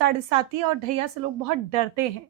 साढ़े साती और ढैया से लोग बहुत डरते हैं।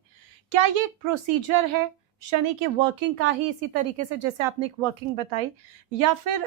क्या ये एक प्रोसीजर है शनि की वर्किंग का ही इसी तरीके से जैसे आपने एक वर्किंग बताई या फिर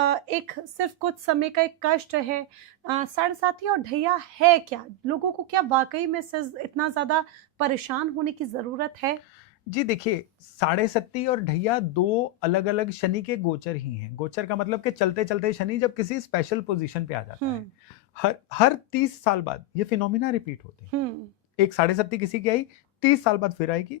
एक सिर्फ़ कुछ समय का एक कष्ट है? साढ़े साती और ढैया है क्या? लोगों को क्या वाक़ई में सच इतना ज़्यादा परेशान होने की ज़रूरत है? जी देखिए, साढ़े सत्ती और ढैया 2 अलग-अलग शनि के गोचर ही हैं। गोचर का मतलब कि चलते-चलते शनि जब किसी स्पेशल पोज़ीशन पे आ जाता हुँ, है। हर हर 30 साल बाद ये फिनोमिना रिपीट होते हैं। हुँ, एक साढ़े सत्ती किसी की आई, 30 साल बाद फिर आएगी,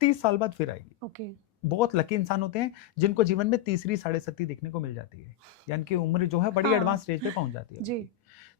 30 साल बाद फिर आएगी। ओके। बहुत लकी इंसान होते हैं जिनको जीवन में तीसरी साढ़े सत्ती देखने को मिल जाती है। यानी कि उम्र जो है बड़ी हाँ, एडवांस स्टेज पे पहुँच जाती है जी। उनकी।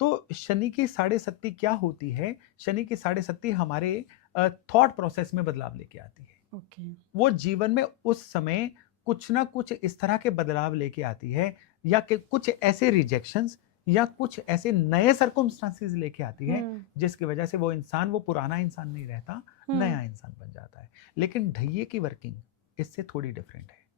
तो शनि की साढ़े सत्ती क्या होती है? शनि की साढ़े सत्ती हमारे थॉट प्रोसेस में बदलाव लेके आती है। ओके। वो जीवन में उस समय कुछ ना कुछ इस तरह के बदलाव लेके आती है या कि कुछ ऐसे रिजेक्शंस या कुछ ऐसे नए सर्कमस्टांसेस लेके आती है हुँ, जिसकी वजह से वो इंसान वो पुराना इंसान नहीं रहता, हुँ, नया इंसान बन जाता है। लेकिन ढैये की वर्किंग इससे थोड़ी डिफरेंट है।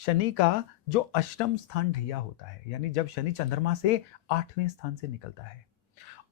शनि का जो अष्टम स्थान ढैया होता है, यानी जब शनि चंद्रमा से 8वें स्थान से निकलता है,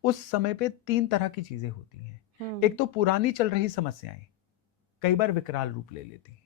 उस समय पे 3 तरह की चीजें होती हैं। हुँ, एक तो पुरानी चल रही समस्याएं कई बार विकराल रूप ले लेती हैं।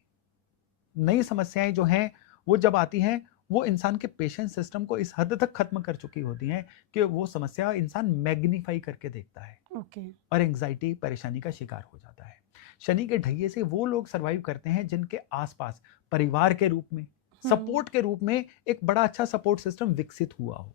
नई समस्याएं जो हैं वो जब आती हैं वो इंसान के पेशेंस सिस्टम को इस हद तक खत्म कर चुकी होती हैं कि वो समस्या इंसान मैग्नीफाई करके देखता है ओके। और एंग्जाइटी परेशानी का शिकार हो जाता है। शनि के ढैये से वो लोग सरवाइव करते हैं जिनके आसपास परिवार के रूप में हुँ, सपोर्ट के रूप में एक बड़ा अच्छा सपोर्ट सिस्टम विकसित हुआ हो।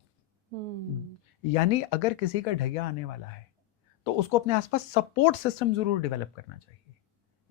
हुँ, यानी अगर किसी का ढैया आने वाला है तो उसको अपने आसपास सपोर्ट सिस्टम जरूर डेवलप करना चाहिए।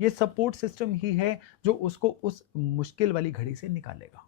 ये सपोर्ट सिस्टम ही है जो उसको उस मुश्किल वाली घड़ी से निकालेगा।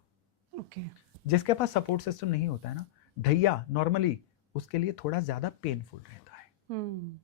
ओके। जिसके पास सपोर्ट सिस्टम नहीं होता है ना, ढैया नॉर्मली उसके लिए थोड़ा ज्यादा पेनफुल रहता है। हुँ,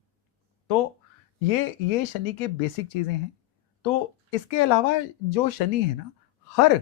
तो ये शनि के बेसिक चीजें हैं। तो इसके अलावा जो शनि है ना, हर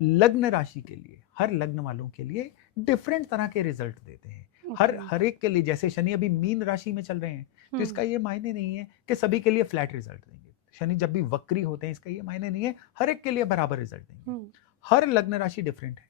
लग्न राशि के लिए, हर लग्न वालों के लिए डिफरेंट तरह के रिजल्ट देते हैं। हर ओके। हर एक के लिए, जैसे शनि अभी मीन राशि में चल रहे हैं, तो हुँ, इसका ये मायने नहीं है कि सभी के लिए फ्लैट रिजल्ट देंगे। शनि जब भी वक्री होते हैं, इसका ये मायने नहीं है हर एक के लिए बराबर रिजल्ट देंगे। हुँ, हर लग्न राशि डिफरेंट है।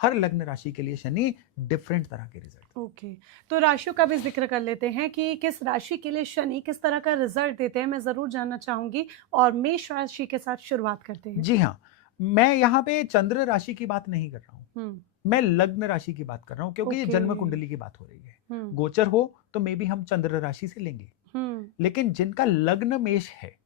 हर लग्न राशि के लिए शनि डिफरेंट तरह के रिजल्ट देंगे। ओके। तो राशियों का भी ज़िक्र कर लेते हैं कि किस राशि के लिए शनि किस तरह का रिज़ल्ट देते हैं, मैं ज़रूर जानना चाहूँगी और मेष राशि के साथ शुरुआत करते हैं। जी हाँ, मैं यहाँ पे चंद्र राशि की बात नहीं कर रहा हूँ। हुँ, मैं लग्न राशि की बात कर रहा हूँ क्योंकि ये ओके। जन्म कुंडली की बात हो रही है। हुँ, गोचर हो तो मे बी हम चंद्र राशि से लेंगे। हुँ, लेकिन जिनका लग्न मेष है,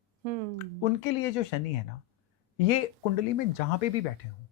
हुँ, उनके लिए जो शनि है ना, ये कुंडली में जहां पे भी बैठे हों,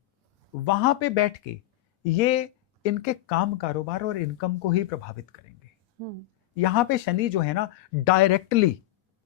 वहां पे बैठ के ये इनके काम कारोबार और इनकम को ही प्रभावित करेंगे। हुँ, यहां पे शनि जो है ना, डायरेक्टली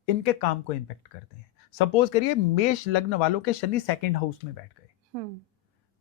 इनके काम को इंपैक्ट करते हैं। सपोज करिए मेष लग्न वालों के शनि सेकंड हाउस में बैठ गए, हुँ,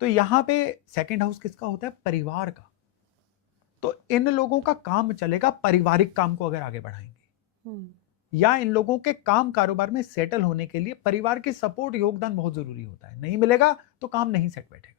तो यहां पे सेकंड हाउस किसका होता है? परिवार का। तो इन लोगों का काम चलेगा, पारिवारिक काम को अगर आगे बढ़ाएंगे हुँ, या इन लोगों के काम कारोबार में सेटल होने के लिए परिवार की सपोर्ट योगदान बहुत जरूरी होता है। नहीं मिलेगा तो काम नहीं सेट बैठेगा।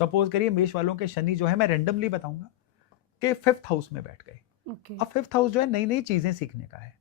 सपोज करिए मेष वालों के शनि जो है, मैं रेंडमली बताऊंगा कि फिफ्थ हाउस में बैठ गए। ओके। अब फिफ्थ हाउस जो है नई नई चीजें सीखने का है।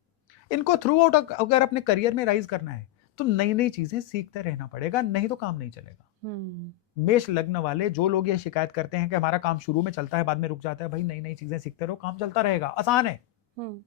इनको थ्रू आउट अगर अपने करियर में राइज करना है तो नई नई चीजें सीखते रहना पड़ेगा, नहीं तो काम नहीं चलेगा। हुँ, मेष लग्न वाले जो लोग ये शिकायत करते हैं कि हमारा काम शुरू में चलता है बाद में रुक जाता है, भाई नई नई चीजें सीखते रहो, काम चलता रहेगा, आसान है। हुँ,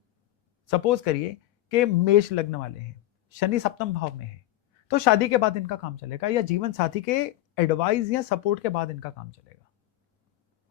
सपोज करिए कि मेष लग्न वाले हैं, शनि सप्तम भाव में है, तो शादी के बाद इनका काम चलेगा या जीवन साथी के एडवाइस या सपोर्ट के बाद इनका काम चलेगा।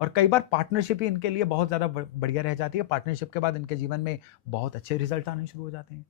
और कई बार पार्टनरशिप ही इनके लिए बहुत ज्यादा बढ़िया रह जाती है। पार्टनरशिप के बाद इनके जीवन में बहुत अच्छे रिजल्ट आने शुरू हो जाते हैं।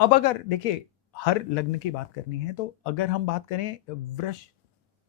अब अगर देखिए हर लग्न की बात करनी है तो अगर हम बात करें वृष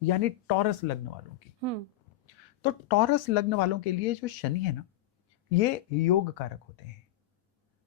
यानी टॉरस लग्न वालों की, हुँ, तो टॉरस लग्न वालों के लिए जो शनि है ना, ये योग कारक होते हैं।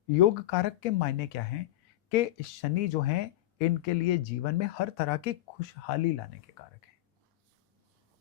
योग कारक के मायने क्या हैं कि शनि जो हैं इनके लिए जीवन में हर तरह की खुशहाली लाने के कारक हैं।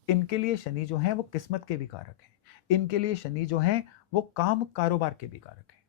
इनके लिए शनि जो हैं वो किस्मत के भी कारक हैं। इनके लिए शनि जो हैं वो काम कारोबार के भी कारक हैं।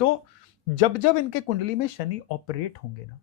तो जब जब इनके कुंडली में शनि ऑपरेट होंगे ना,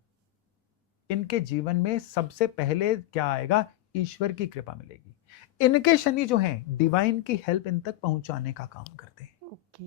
इनके जीवन में सबसे पहले क्या आएगा? ईश्वर की कृपा मिलेगी। इनके शनि जो हैं डिवाइन की हेल्प इन तक पहुंचाने का काम करते हैं। ओके।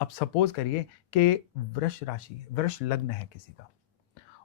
अब सपोज करिए कि वृष राशि है, वृष लग्न है किसी का,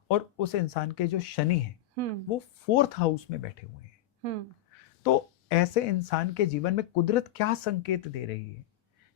और उस इंसान के जो शनि है हुँ, वो फोर्थ हाउस में बैठे हुए हैं। हुँ, तो ऐसे इंसान के जीवन में कुदरत क्या संकेत दे रही है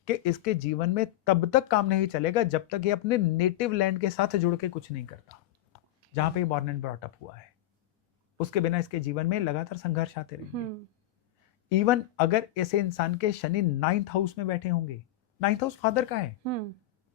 कि इसके जीवन में तब तक काम नहीं चलेगा जब तक ये अपने नेटिव लैंड के साथ जुड़ के कुछ नहीं करता, जहां पे ये बॉर्न एंड ब्रॉट अप हुआ है। उसके बिना इसके जीवन में लगातार संघर्ष आते रहेंगे। इवन अगर ऐसे इंसान के शनि 9th हाउस में बैठे होंगे, 9th हाउस फादर का है,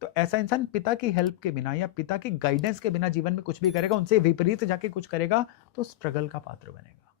तो ऐसा इंसान पिता की हेल्प के बिना या पिता की गाइडेंस के बिना जीवन में कुछ भी करेगा, उनसे विपरीत जाके कुछ करेगा तो स्ट्रगल का पात्र बनेगा।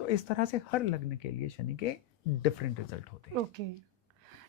तो इस तरह से हर लग्न के लिए शनि के डिफरेंट रिजल्ट होते हैं। ओके,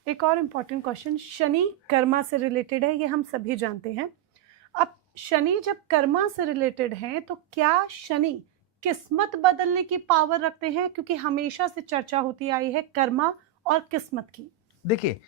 एक और इम्पॉर्टेंट क्वेश्चन, शनि कर्मा से रिलेटेड है, ये हम सभी जानते हैं। अब शनि जब कर्मा से रिलेटेड है तो क्या शनि किस्मत बदलने की पावर रखते हैं? क्योंकि हमेशा से चर्चा होती आई है कर्मा और किस्मत की। देखिए,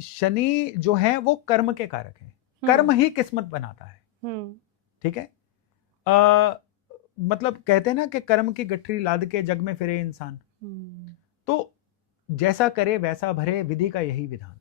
शनि जो है वो कर्म के कारक है, कर्म ही किस्मत बनाता है। ठीक है, मतलब कहते हैं ना कि कर्म की गठरी लाद के जग में फिरे इंसान। तो जैसा करे वैसा भरे, विधि का यही विधान।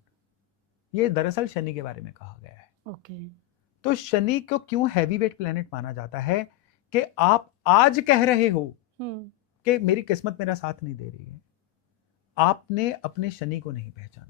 ये दरअसल शनि के बारे में कहा गया है। ओके। तो शनि को क्यों हैवीवेट प्लेनेट माना जाता है कि आप आज कह रहे हो कि मेरी किस्मत मेरा साथ नहीं दे रही है, आपने अपने शनि को नहीं पहचाना।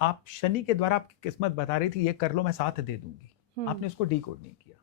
आप शनि के द्वारा आपकी किस्मत बता रही थी ये कर लो मैं साथ दे दूंगी, आपने उसको डीकोड नहीं किया।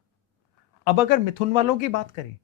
अब अगर मिथुन वालों की बात करें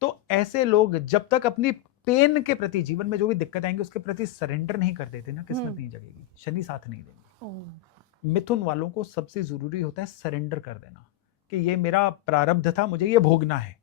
तो ऐसे लोग जब तक अपनी पेन के प्रति, जीवन में जो भी दिक्कत आएंगे उसके प्रति सरेंडर नहीं कर देते ना, किस्मत नहीं जगेगी, शनि साथ नहीं देंगे। मिथुन वालों को सबसे जरूरी होता है सरेंडर कर देना कि ये मेरा प्रारब्ध था, मुझे ये भोगना है।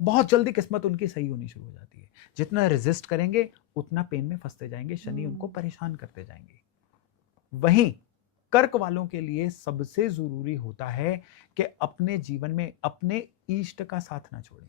बहुत जल्दी किस्मत उनकी सही होनी शुरू हो जाती है। जितना रेजिस्ट करेंगे उतना पेन में फंसते जाएंगे, शनि उनको परेशान करते जाएंगे। वहीं कर्क वालों के लिए सबसे जरूरी होता है कि अपने जीवन में अपने इष्ट का साथ ना छोड़ें।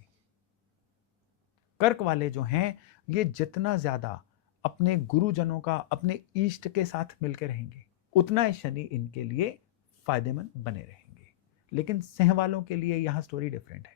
कर्क वाले जो हैं ये जितना ज्यादा अपने गुरुजनों का, अपने इष्ट के साथ मिलकर रहेंगे उतना ही शनि इनके लिए फायदेमंद बने रहेंगे। लेकिन सिंह वालों के लिए यहां स्टोरी डिफरेंट है।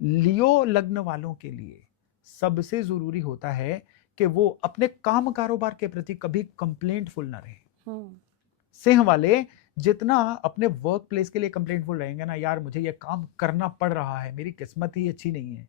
लियो लग्न वालों के लिए सबसे जरूरी होता है कि वो अपने काम कारोबार के प्रति कभी कंप्लेंटफुल ना रहे। सिंह वाले जितना अपने वर्क प्लेस के लिए कंप्लेंटफुल रहेंगे ना, यार मुझे ये काम करना पड़ रहा है, मेरी किस्मत ही अच्छी नहीं है,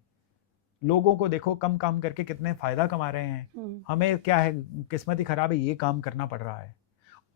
लोगों को देखो कम काम करके कितने फायदा कमा रहे हैं, हमें क्या है, किस्मत ही खराब है, ये काम करना पड़ रहा है,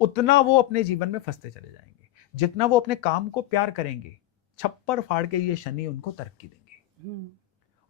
उतना वो अपने जीवन में फंसते चले जाएंगे। जितना वो अपने काम को प्यार करेंगे, छप्पर फाड़ के ये शनि उनको तरक्की देंगे।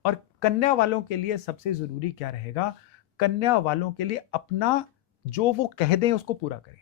और कन्या वालों के लिए सबसे जरूरी क्या रहेगा? कन्या वालों के लिए अपना जो वो कह दें उसको पूरा करें,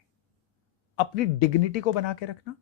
अपनी डिग्निटी को बना के रखना,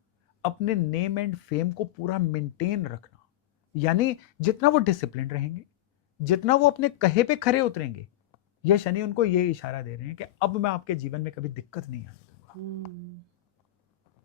अपने नेम एंड फेम को पूरा मेंटेन रखना। यानी जितना वो डिसिप्लिन रहेंगे, जितना वो अपने कहे पे खरे उतरेंगे, ये शनि उनको ये इशारा दे रहे हैं कि अब मैं आपके जीवन में कभी दिक्कत नहीं आने दूंगा।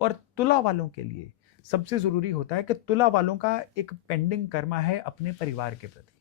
और तुला वालों के लिए सबसे जरूरी होता है कि तुला वालों का एक पेंडिंग कर्मा है अपने परिवार के प्रति।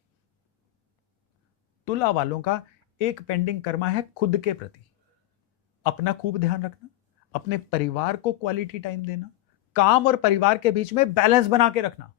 तुला वालों का एक पेंडिंग कर्मा है खुद के प्रति, अपना खूब ध्यान रखना, अपने परिवार को क्वालिटी टाइम देना, काम और परिवार के बीच में बैलेंस बना के रखना।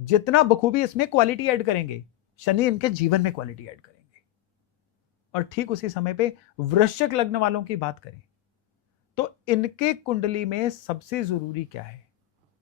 जितना बखूबी इसमें क्वालिटी ऐड करेंगे, शनि इनके जीवन में क्वालिटी ऐड करेंगे। और ठीक उसी समय पे वृश्चिक लग्न वालों की बात करें तो इनके कुंडली में सबसे जरूरी क्या है?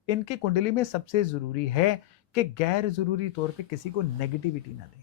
इनकी कुंडली में सबसे जरूरी है कि गैर जरूरी तौर पे किसी को नेगेटिविटी ना दें,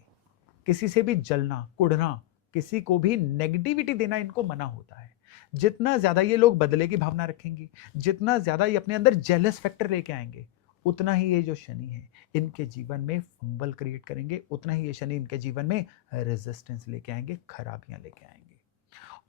किसी से भी जलना कुढ़ना, किसी को भी नेगेटिविटी देना इनको मना होता है। जितना ज्यादा ये लोग बदले की भावना रखेंगे, जितना ज्यादा ये अपने अंदर जेलस फैक्टर लेके आएंगे, उतना ही ये जो शनि है इनके जीवन में फंबल क्रिएट करेंगे, उतना ही ये शनि इनके जीवन में रेजिस्टेंस लेके आएंगे, खराबियां लेके आएंगे।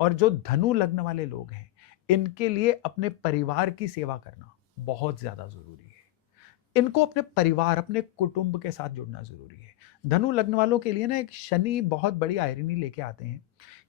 और जो धनु लग्न वाले लोग हैं इनके लिए अपने परिवार की सेवा करना बहुत ज्यादा जरूरी है। इनको अपने परिवार, अपने कुटुंब के साथ जुड़ना जरूरी है। धनु लग्न वालों के लिए ना एक शनि बहुत बड़ी आयरनी लेके आते हैं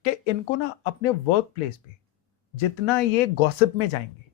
कि इनको ना अपने वर्क प्लेस पे जितना ये गॉसिप में जाएंगे,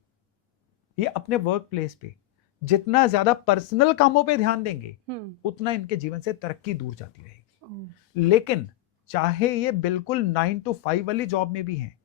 ये अपने वर्क प्लेस पे जितना ज्यादा पर्सनल कामों पे ध्यान देंगे, उतना इनके जीवन से तरक्की दूर जाती रहेगी। लेकिन चाहे ये बिल्कुल 9 to 5 वाली जॉब में भी हैं,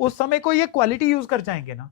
उस समय को ये क्वालिटी यूज कर जाएंगे ना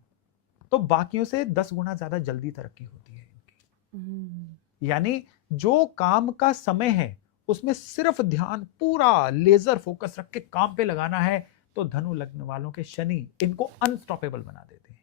तो बाकियों से 10 गुना ज्यादा जल्दी तरक्की होती है इनकी। यानी जो काम का समय है उसमें सिर्फ ध्यान पूरा लेजर फोकस रख के काम पे लगाना है, तो धनु लग्न वालों के शनि इनको अनस्टॉपेबल बना देते हैं।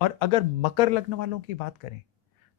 और अगर मकर लग्न वालों की बात करें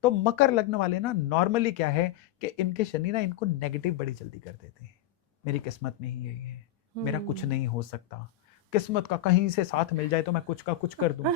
तो मकर लग्न वाले ना नॉर्मली क्या है कि इनके शनि ना इनको नेगेटिव बड़ी जल्दी कर देते हैं। मेरी किस्मत में ही यही है, मेरा कुछ नहीं हो सकता, किस्मत का कहीं से साथ मिल जाए तो मैं कुछ का कुछ कर दूं।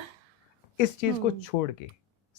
इस चीज को छोड़ के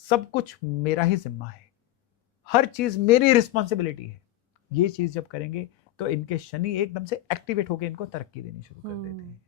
सब कुछ मेरा ही जिम्मा है, हर चीज मेरी रिस्पॉन्सिबिलिटी है, ये चीज जब करेंगे तो इनके शनि एकदम से एक्टिवेट होकर इनको तरक्की देनी शुरू कर देते हैं।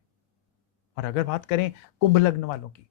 और अगर बात करें कुंभ लग्न वालों की,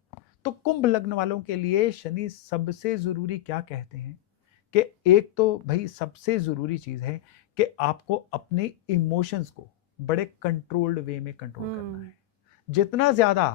तो कुंभ लग्न वालों के लिए शनि सबसे जरूरी क्या कहते हैं कि एक तो भाई सबसे जरूरी चीज है कि आपको अपने इमोशंस को बड़े कंट्रोल्ड वे में कंट्रोल करना है। जितना ज्यादा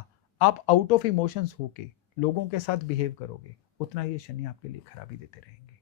आप आउट ऑफ इमोशंस होके लोगों के साथ बिहेव करोगे, उतना ये शनि आपके लिए खराबी देते रहेंगे।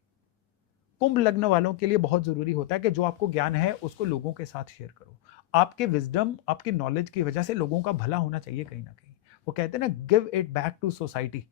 कुंभ लग्न वालों के लिए बहुत जरूरी होता है कि जो आपको ज्ञान है उसको लोगों के साथ शेयर करो। आपके विजडम, आपकी नॉलेज की वजह से लोगों का भला होना चाहिए कहीं ना कहीं। वो कहते हैं ना, give it back to society.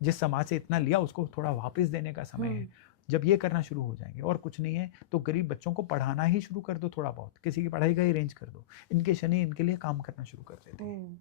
जिस समाज से इतना लिया उसको थोड़ा वापस देने का समय है। जब ये करना शुरू हो जाएंगे, और कुछ नहीं है तो गरीब बच्चों को पढ़ाना ही शुरू कर दो, थोड़ा बहुत किसी की पढ़ाई का ही अरेंज कर दो। इनके शनि इनके लिए काम करना शुरू कर देते हैं।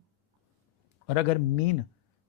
और अगर मीन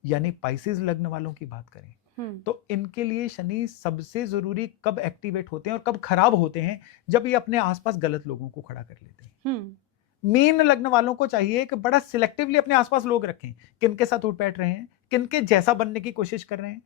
यानी पाइसेस लग्न वालों की बात करें तो इनके लिए शनि सबसे जरूरी कब एक्टिवेट होते हैं और कब खराब होते हैं, जब ये अपने आसपास गलत लोगों को खड़ा कर लेते हैं। मीन लग्न वालों को चाहिए कि बड़ा सिलेक्टिवली अपने आसपास लोग रखें, किनके साथ उठ बैठ रहे हैं, किनके जैसा बनने की कोशिश कर रहे हैं।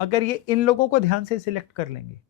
अगर ये इन लोगों को ध्यान से सिलेक्ट कर लेंगे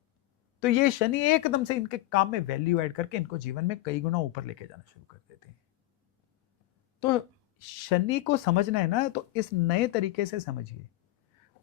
तो ये शनि एकदम से इनके काम में वैल्यू ऐड करके इनको जीवन में कई गुना ऊपर लेके जाना शुरू कर देते हैं। तो शनि को समझना है ना, तो इस नए तरीके से समझिए।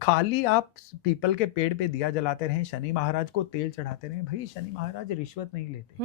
खाली आप पीपल के पेड़ पे दिया जलाते रहें, शनि महाराज को तेल चढ़ाते रहें, भाई शनि महाराज रिश्वत नहीं लेते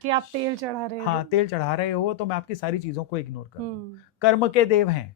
कि आप तेल चढ़ा रहे हो। हाँ, तेल चढ़ा रहे हो तो मैं आपकी सारी चीजों को इग्नोर कर दूं। कर्म के देव हैं,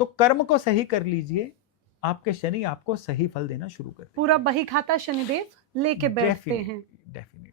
तो कर्म को सही कर लीजिए, आपके शनि आपको सही फल देना शुरू कर देंगे। पूरा बही खाता शनिदेव लेके बैठते हैं। डेफिनेटली।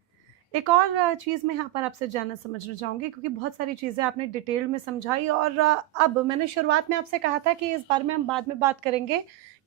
एक और चीज़ मैं यहाँ पर आपसे जानना समझना चाहूँगी, क्योंकि बहुत सारी चीज़ें आपने डिटेल में समझाई, और अब मैंने शुरुआत में आपसे कहा था कि इस बारे में हम बाद में बात करेंगे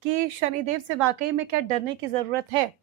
कि शनिदेव से वाकई में क्या डरने की ज़रूरत है।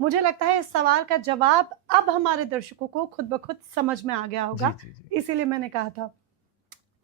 मुझे लगता है इस सवाल का जवाब अब हमारे दर्शकों को खुद ब खुद समझ में आ गया होगा, इसीलिए मैंने कहा था,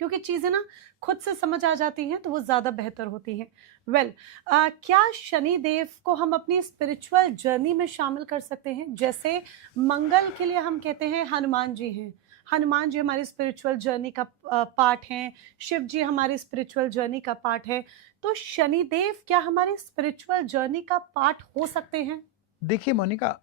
क्योंकि चीज़ें ना खुद से समझ आ जाती हैं तो वो ज़्यादा बेहतर होती हैं। क्या शनि देव को हम अपनी स्पिरिचुअल जर्नी में शामिल कर सकते हैं? जैसे मंगल के लिए हम कहते हैं हनुमान जी हैं, हनुमान जी हमारी स्पिरिचुअल जर्नी का पार्ट हैं, शिव जी हमारी स्पिरिचुअल जर्नी का पार्ट है, तो शनि देव क्या हमारी स्पिरिचुअल जर्नी का पार्ट हो सकते हैं? देखिए मोनिका,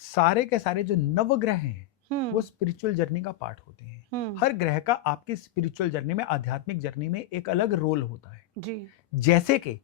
सारे के सारे जो नवग्रह हैं वो स्पिरिचुअल जर्नी का पार्ट होते हैं। हर ग्रह का आपकी स्पिरिचुअल जर्नी में, आध्यात्मिक जर्नी में एक अलग रोल होता है जी। जैसे कि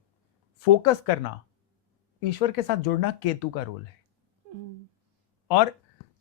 फोकस करना, ईश्वर के साथ जुड़ना केतु का रोल है, और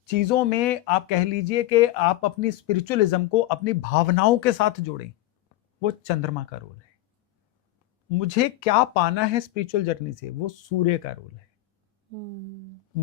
चीजों में आप कह लीजिए कि आप अपनी स्पिरिचुअलिज्म को अपनी भावनाओं के साथ जोड़ें, वो चंद्रमा का रोल है। मुझे क्या पाना है स्पिरिचुअल जर्नी से, वो सूर्य का रोल है।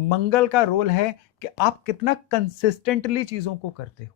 मंगल का रोल है कि आप कितना कंसिस्टेंटली चीजों को करते हो।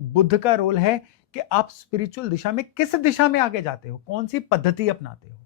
बुध का रोल है कि आप स्पिरिचुअल दिशा में किस दिशा में आगे जाते हो, कौन सी पद्धति अपनाते हो।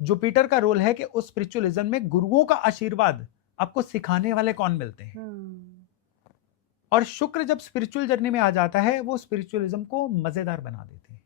जुपिटर का रोल है कि उस स्पिरिचुअलिज्म में गुरुओं का आशीर्वाद, आपको सिखाने वाले कौन मिलते हैं। और शुक्र जब स्पिरिचुअल जर्नी में आ जाता है, वो स्पिरिचुअलिज्म को मजेदार बना देते हैं।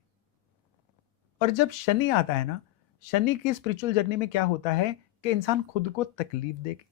और जब शनि आता है ना, शनि की स्पिरिचुअल जर्नी में क्या होता है कि इंसान खुद को तकलीफ देके,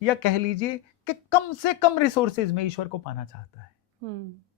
या कह लीजिए कि कम से कम रिसोर्सेज में ईश्वर को पाना चाहता है।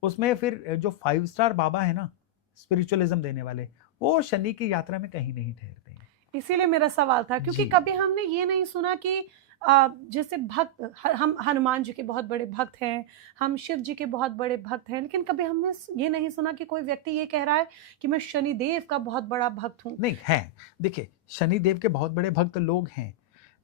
उसमें फिर जो 5 स्टार बाबा है ना स्पिरिचुअलिज्म देने वाले, वो शनि की यात्रा में कहीं नहीं ठहरते हैं। इसीलिए मेरा सवाल था, क्योंकि कभी हमने ये नहीं सुना कि जैसे भक्त, हम हनुमान जी के बहुत बड़े भक्त हैं, हम शिव जी के बहुत बड़े भक्त हैं, लेकिन कभी हमने ये नहीं सुना कि कोई व्यक्ति ये कह रहा है कि मैं शनिदेव का बहुत बड़ा भक्त हूँ। नहीं है, देखिए शनिदेव के बहुत बड़े भक्त लोग हैं,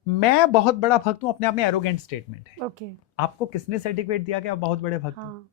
मैं बहुत बड़ा भक्त हूँ अपने आप में एरोगेंट स्टेटमेंट है। ओके। आपको किसने सर्टिफिकेट दिया कि आप बहुत बड़े भक्त हो?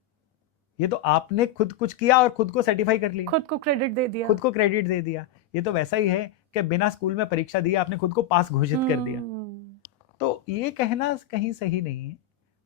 ये तो आपने खुद कुछ किया और खुद को सर्टिफाई कर लिया, खुद को क्रेडिट दे दिया, खुद को क्रेडिट दे दिया। ये तो वैसा ही है कि बिना स्कूल में परीक्षा दिए आपने खुद को पास घोषित कर दिया। तो ये कहना कहीं सही नहीं है,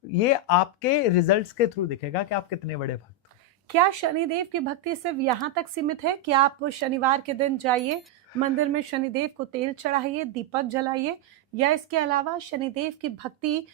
ये आपके रिजल्ट्स के थ्रू दिखेगा कि आप कितने बड़े भक्त हो। क्या शनिदेव की भक्ति सिर्फ यहाँ तक सीमित है कि आप शनिवार के दिन जाइए मंदिर में, शनिदेव को तेल चढ़ाइए, दीपक जलाइए, या इसके अलावा शनिदेव की भक्ति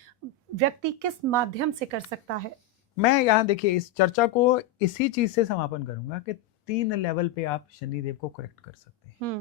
व्यक्ति किस माध्यम से कर सकता है? मैं यहाँ देखिए इस चर्चा को इसी चीज से समापन करूंगा कि 3 लेवल पे आप शनिदेव को करेक्ट कर सकते हैं।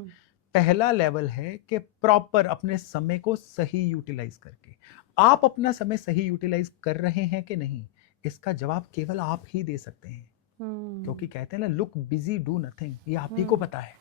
पहला लेवल है कि प्रॉपर अपने समय को सही यूटिलाइज करके, आप अपना समय सही यूटिलाइज कर रहे हैं कि नहीं, इसका जवाब केवल आप ही दे सकते हैं। क्योंकि कहते हैं ना, लुक बिजी डू नथिंग, ये आप ही को हम्म। पता है।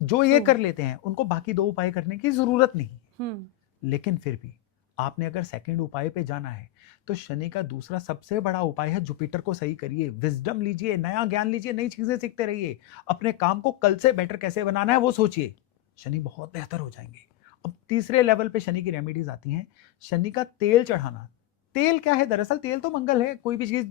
जो ये True. कर लेते हैं उनको बाकी 2 उपाय करने की जरूरत नहीं। हम्म। लेकिन फिर भी आपने अगर सेकंड उपाय पे जाना है तो शनि का दूसरा सबसे बड़ा उपाय है, जुपिटर को सही करिए, विजडम लीजिए, नया ज्ञान लीजिए, नई चीजें सीखते रहिए, अपने काम को कल से बेटर कैसे बनाना है वो सोचिए, शनि बहुत बेहतर हो जाएंगे। अब तीसरे लेवल पे शनि की रेमेडीज आती हैं। शनि का तेल चढ़ाना। तेल क्या है? दरअसल तेल तो मंगल है, कोई भी चीज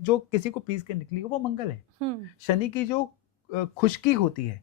जो किसी को पीस के निकली हो वो मंगल है। शनि की जो खुश्की होती है,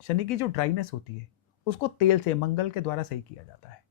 शनि की जो ड्राइनेस होती है, उसको तेल से मंगल के द्वारा सही किया जाता है।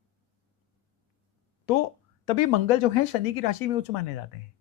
तो तभी मंगल जो है शनि की राशि में उच्च माने जाते हैं,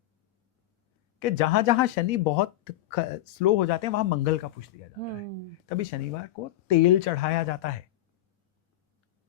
कि जहां जहां शनि बहुत स्लो हो जाते हैं वहां मंगल का पुश दिया जाता है। तभी शनिवार को तेल चढ़ाया जाता है।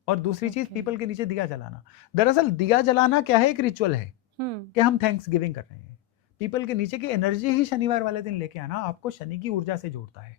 और दूसरी चीज, पीपल के नीचे दिया जलाना। दरअसल दिया जलाना क्या है? एक रिचुअल है कि हम थैंक्स गिविंग कर रहे हैं। पीपल के नीचे की एनर्जी ही शनिवार वाले दिन लेके आना आपको शनि की ऊर्जा से जोड़ता है,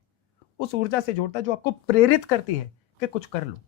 उस ऊर्जा से जोड़ता है जो आपको प्रेरित करती है कि कुछ कर लो।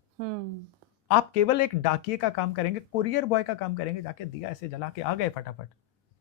आप केवल एक डाकिए का काम करेंगे, कुरियर बॉय का काम करेंगे, जाके दिया ऐसे जला के आ गए फटाफट,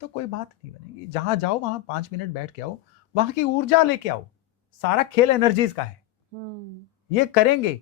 तो कोई बात नहीं बनेगी। जहां जाओ वहां 5 मिनट बैठ के आओ, वहां की ऊर्जा लेके आओ। सारा खेल एनर्जीज का है। ये करेंगे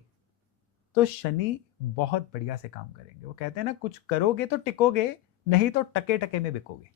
तो शनि बहुत बढ़िया से काम करेंगे। वो कहते हैं ना, कुछ करोगे तो टिकोगे, नहीं तो टके टके में बिकोगे।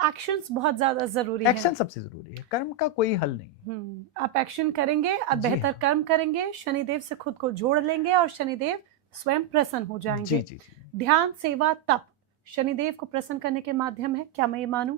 एक्शंस बहुत ज्यादा जरूरी है। एक्शन सबसे जरूरी है, कर्म का कोई हल नहीं। आप एक्शन करेंगे, आप जी बेहतर हाँ। कर्म करेंगे, शनिदेव से खुद को जोड़ लेंगे और शनिदेव स्वयं प्रसन्न हो जी जाएंगे। जी जी। ध्यान, सेवा, तप शनिदेव को प्रसन्न करने के माध्यम है, क्या मैं ये मानूं?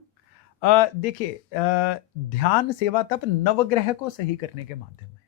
देखिए, ध्यान, सेवा, तप नवग्रह को सही करने के माध्यम है,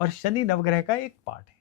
और शनि नवग्रह का एक पार्ट है।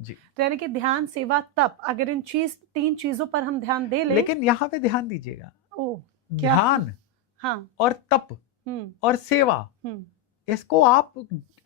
जी। तो यानी कि ध्यान, सेवा, तप, अगर इन 3 चीजों पर हम ध्यान दे लें। लेकिन यहाँ पे ध्यान दीजिएगा, क्या? ध्यान हाँ। और तप और सेवा, इसको आप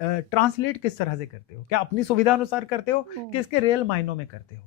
ट्रांसलेट किस तरह से करते हो? क्या अपनी सुविधा अनुसार करते हो कि इसके रियल मायनों में करते हो?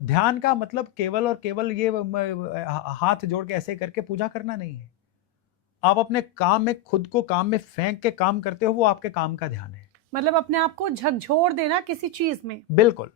ध्यान का मतलब केवल और केवल ये हाथ जोड़ के ऐसे करके पूजा करना नहीं है। आप अपने काम में, खुद को काम में फेंक के काम करते हो, वो आपके काम का ध्यान है। मतलब अपने आप को झकझोर देना किसी चीज में। बिल्कुल।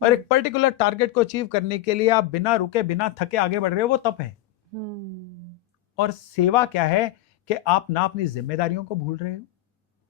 और एक पर्टिकुलर टारगेट को अचीव करने के लिए आप बिना रुके, बिना थके आगे बढ़ रहे हो, वो तप है। और सेवा क्या है? कि आप ना अपनी जिम्मेदारियों को भूल रहे हो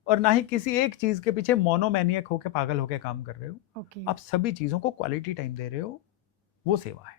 और ना ही किसी एक चीज के पीछे मोनोमैनियक होके, पागल होके काम कर रहे हो। आप सभी चीजों को क्वालिटी टाइम दे रहे हो, वो सेवा है।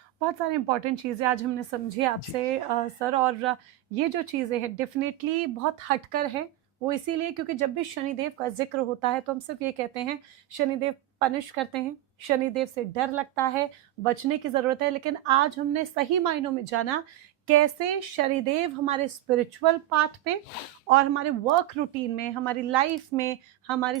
बहुत सारी इंपॉर्टेंट चीज़ें आज हमने समझी आपसे सर, और ये जो चीज़ें हैं डेफिनेटली बहुत हटकर है। वो इसीलिए क्योंकि जब भी शनिदेव का जिक्र होता है तो हम सिर्फ ये कहते हैं शनिदेव पनिश करते हैं, शनिदेव से डर लगता है, बचने की ज़रूरत है। लेकिन आज हमने सही मायनों में जाना कैसे शनिदेव हमारे स्पिरिचुअल पाथ पे और हमारे वर्क रूटीन में, हमारी लाइफ में हमारी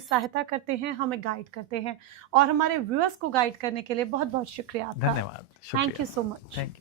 सहायता करते हैं, हमें गाइड करते हैं। और हमारे व्यूअर्स को गाइड करने के लिए बहुत बहुत शुक्रिया आपका। धन्यवाद। Thank you so much. Thank you.